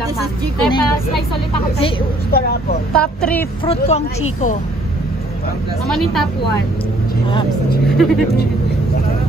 lang, ma'am. Pa-slice ulit ako. Top 3 fruit ko ang Chico. Naman yung top 1.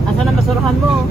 Asa na basurahan mo?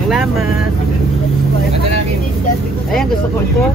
Salamat. Ayan, gusto ko ito.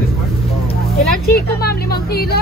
Ilang Chico, ma'am? 5 kilo?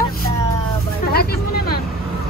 Lahatin mo na, ma'am.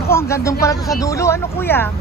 Ako, ang gandang pala ito sa dulo. Ano, kuya?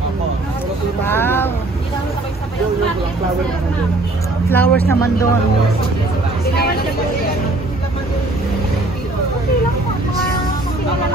Wow. Flowers naman doon.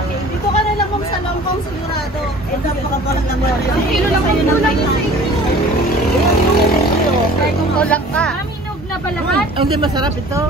Dito ka na lang kung sa Longkong sigurado. Ito ang pakapala ng mga. Ang kilo lang ang kulang yung O lang ka. Maminog na ba lahat? Hindi masarap ito.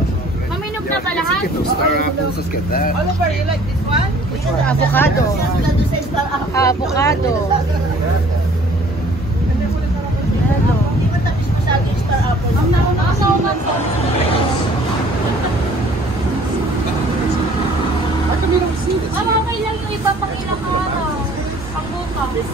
Maminog na ba lahat? Let's get that. Oliver, you like this one? Avocado. Avocado. Hindi ba tapos masyado yung star apple? Ang nauman po. Okay lang yung iba pang ilang araw. Pang bukas.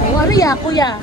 Ano ya, kuya?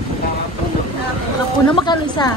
Ako na magkano isa?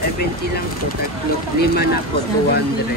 70 lang po, tatlo, 5 na po, 200.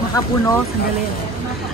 Makapuno, sandali.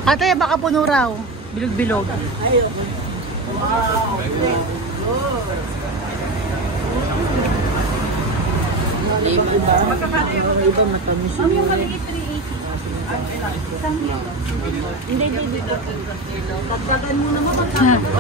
Ate, makapuno raw. Bilog-bilog. Iba matamis. Ang yung maliit 380.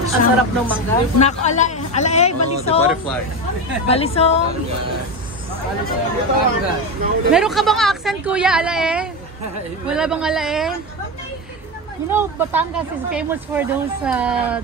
Ang sarap ng mangga. Nako, ala balisong. Butterfly. Balisong. Meron ka bang accent, kuya, ala Wala bang ala You know, Batangas is famous for those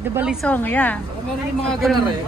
the balisong, yeah. Meron yung mga ganare.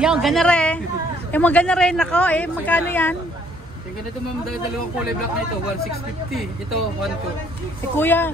Yung ganare. Yung mga ganare, nako, magkano yan? Yung ganito ma'am, dalawang kulay black na ito, 1,650. Ito, 1,200. Kuya,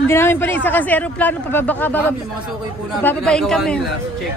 hindi namin pala isa kasi aeroplano, pababa. Ma'am, yung mga sukoy po namin, Bababayin ginagawa kami. nila, check.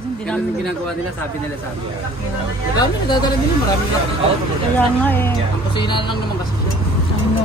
Hindi Kailan namin. yung ginagawa nila, sabi nila. Madami, nadadala nila, maraming lahat. Kaya nga Ang kusina lang naman kasi siya. Ano,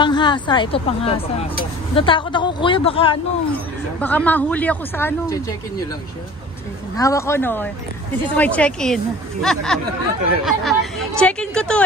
panghasa, ito panghasa. Natakot ako, kuya, baka mahuli ako sa ano. Check-in nyo lang siya. Hawak ko, no. This is my check-in. Check-in ko to